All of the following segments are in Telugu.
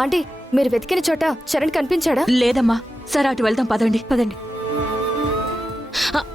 ఆంటీ, మీరు వెతికిన చోట చరణ్ కనిపించాడా? లేదమ్మా. సరే అటు వెళ్దాం, పదండి పదండి.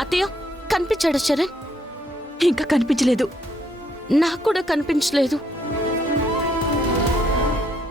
అత్తయ్య, కనిపించాడా చరణ్? ఇంకా కనిపించలేదు. నాకు కూడా కనిపించలేదు.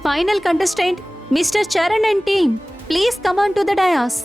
Final contestant, Mr. Charan and team, please come on to the dais.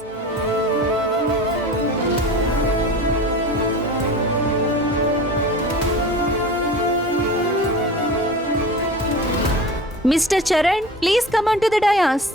Mr. Charan, please come on to the dais.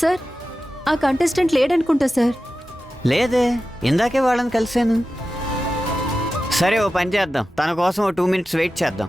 Sir, ఆ కంటెస్టెంట్ లేడనుకుంటా సార్. లేదే, ఇందాకే వాళ్ళని కలిశాను. సరే, ఓ పని చేద్దాం, తన కోసం ఓ 2 minutes వెయిట్ చేద్దాం.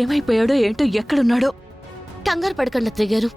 ఏమైపోయాడో ఏంటో, ఎక్కడున్నాడో. కంగారు పడకండి అత్తయ్య గారు.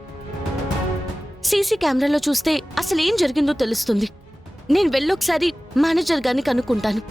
సీసీ కెమెరాలో చూస్తే అసలు ఏం జరిగిందో తెలుస్తుంది. నేను వెళ్ళొకసారి మేనేజర్ గారిని కనుక్కుంటాను.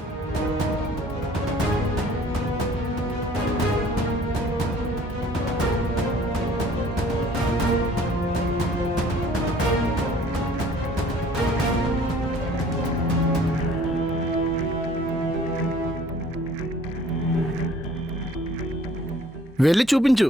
వెళ్ళి చూపించు.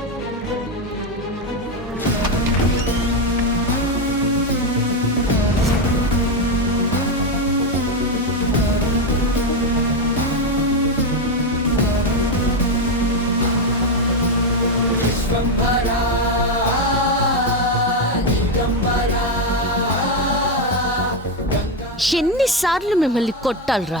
ఎన్నిసార్లు మిమ్మల్ని కొట్టాలరా?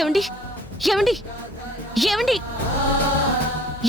ఏమండి ఏమండి ఏమండి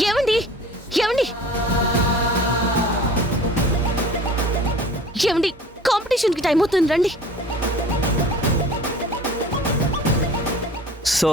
ఏమండి ఏమండి ఏమండి కాంపిటీషన్కి టైం అవుతుంది, రండి. సో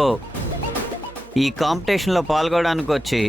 ఈ కాంపిటీషన్లో పాల్గొనడానికి వచ్చి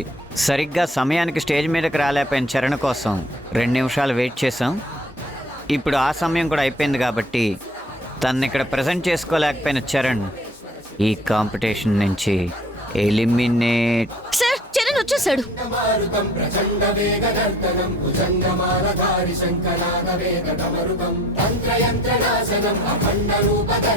సరిగ్గా సమయానికి స్టేజ్ మీదకి రాలేకపోయిన చరణ్ కోసం 2 నిమిషాలు వెయిట్ చేసాం. ఇప్పుడు ఆ సమయం కూడా అయిపోయింది కాబట్టి తను ఇక్కడ ప్రజెంట్ చేసుకోలేకపోయిన చరణ్ ఈ కాంపిటీషన్ నుంచి ఎలిమినేట్. సార్, చరణ్ వచ్చేసాడు.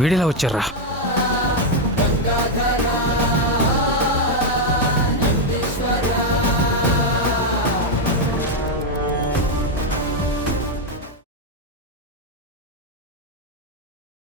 వీడిలా వచ్చారా?